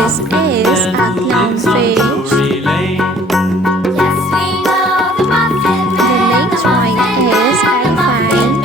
This is a clownfish. Yes, we know the muffin The man. next one is elephant.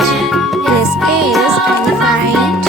This is elephant.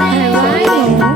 A rhino.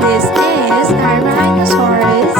This is a rhinoceros.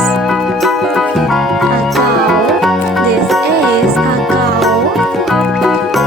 A cow. This is a cow.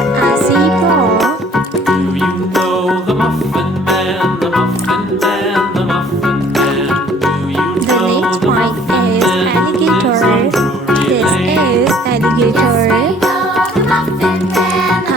A zebra. Do you know the Muffin Man, the Muffin Man, the Muffin Man? Do you The know next the one Muffin is Man who lives alligator. on Drury This Lane? is alligator.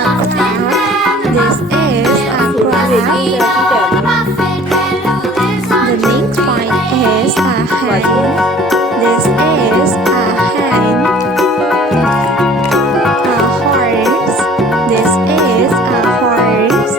A crab. This is a crab. The next one is a hen. This is a hen. A horse. This is a horse.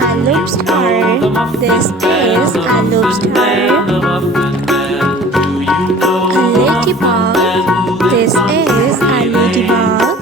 A lobster. This is a lobster. The Muffin Man. Do you know A the Muffin ladybug. Man who This lives on is a Drury Lane? ladybug.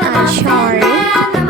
A shark.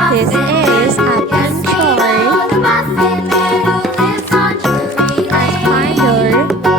This is a pen shark.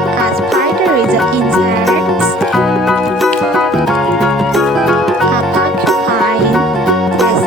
A spider is an insect. A porcupine. This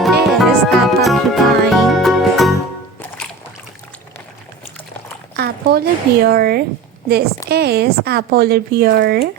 is a porcupine. A polar bear. This is a polar bear.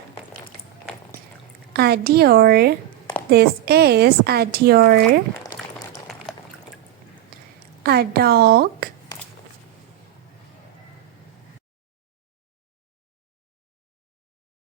A deer. This is a deer. A dog.